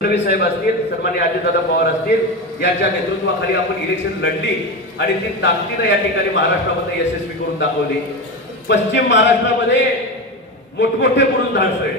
फडणवीस साहेब असतील, सन्माननीय अजितदादा पवार असतील, यांच्या नेतृत्वाखाली आपण इलेक्शन लढली आणि ती ताकदीने या ठिकाणी महाराष्ट्रामध्ये यशस्वी करून दाखवली। पश्चिम महाराष्ट्रामध्ये मोठमोठे पुरुष धाडसळे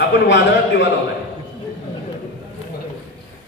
आपण वादळात दिवा लावलाय।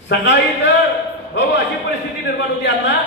सकाळी तर हो अशी परिस्थिती निर्माण होती, अण्णा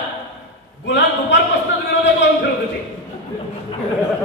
गुलाम दुपारपासूनच विरोधात जाऊन फिरत होते।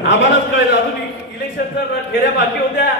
आम्हालाच कळलं अजून इलेक्शनच्या फेऱ्या बाकी होत्या,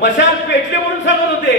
मशाल पेटले म्हणून सांगत होते।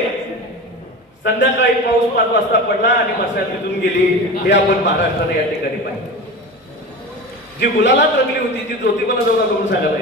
संध्याकाळी पाऊस 5 वाजता पडला आणि मशाल तिथून गेली। हे आपण महाराष्ट्राने या ठिकाणी पाहिजे। जी गुलालात रंगली होती, जी ज्योतिबाला जाऊन सांगायला,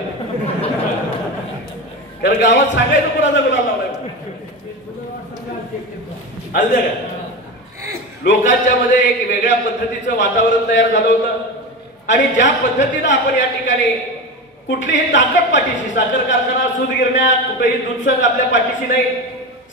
कारण गावात सांगायचं कोणाचा गुलाल लावलाय आलं का। लोकांच्या मध्ये एक वेगळ्या पद्धतीचं वातावरण तयार झालं होतं आणि ज्या पद्धतीने आपण या ठिकाणी कुठलीही ताकद पाठीशी, साखर कारखाना, सूत गिरण्या, कुठेही दूध संघ आपल्या पाठीशी नाही,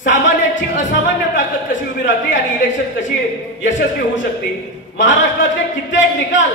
सामान्याची असामान्य ताकद कशी उभी राहते आणि इलेक्शन कशी यशस्वी होऊ शकते। महाराष्ट्रातले कित्येक निकाल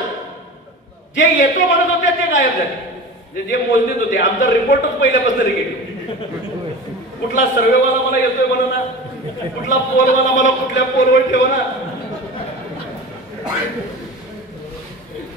जे येतो म्हणत होते ते गायब झाले, जे मोजणीत होते। आमचा रिपोर्टच पहिल्यापासून निगेटिव्ह। कुठला सर्वेवाला मला येतोय म्हणून ना, कुठला पोलवाला मला कुठल्या पोलवर ठेवा ना।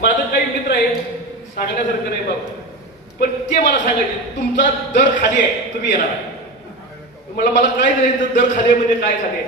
माझं काही मित्र आहे, सांगण्यासारखं नाही बाबा, पण ते मला सांगायचे तुमचा दर खाली आहे, तुम्ही येणार आहे। मला काय नाही, दर खाली आहे म्हणजे काय खाली आहे,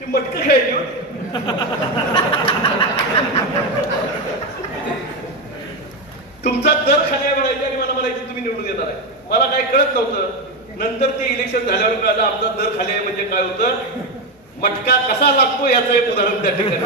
ते मटकं खायची होती। तुमचा दर खाली आहे म्हणायचे आणि मला म्हणायचे तुम्ही निवडून येणार आहे। मला काय कळत नव्हतं। नंतर ते इलेक्शन झाल्यावर कळलं आमचा दर खाली आहे म्हणजे काय होतं, मटका कसा लागतो याचं एक उदाहरण त्या ठिकाणी।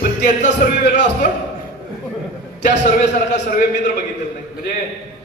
पण त्यांचा सर्वे वेगळा असतो, त्या सर्वे सारखा सर्वे मी तर बघितलेला नाही। म्हणजे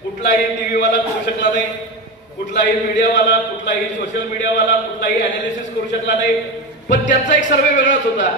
कुठलाही टीव्ही वाला करू शकला नाही, कुठलाही मीडियावाला, कुठलाही सोशल मीडियावाला, कुठलाही अनालिसिस करू शकला नाही। पण त्यांचा एक सर्वे वेगळाच होता।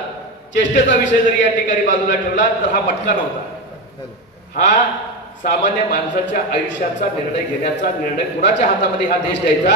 चेष्टेचा विषय जरी या ठिकाणी बाजूला ठेवला तर हा मटका नव्हता, हा सामान्य माणसाच्या आयुष्याचा निर्णय घेण्याचा, निर्णय कुणाच्या हातामध्ये हा देश द्यायचा,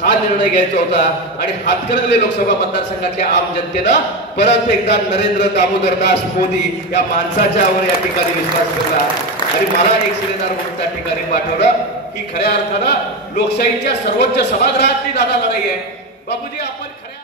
हा निर्णय घ्यायचा होता। आणि हातकणंगले लोकसभा मतदारसंघातल्या आम जनतेनं परत एकदा नरेंद्र दामोदरदास मोदी या माणसाच्यावर या ठिकाणी विश्वास ठेवला आणि मला एक शिलेदार म्हणून त्या ठिकाणी पाठवलं। ही खऱ्या अर्थानं लोकशाहीच्या सर्वोच्च सभागृहातली दादा लढाई आहे बापूजी। आपण खऱ्या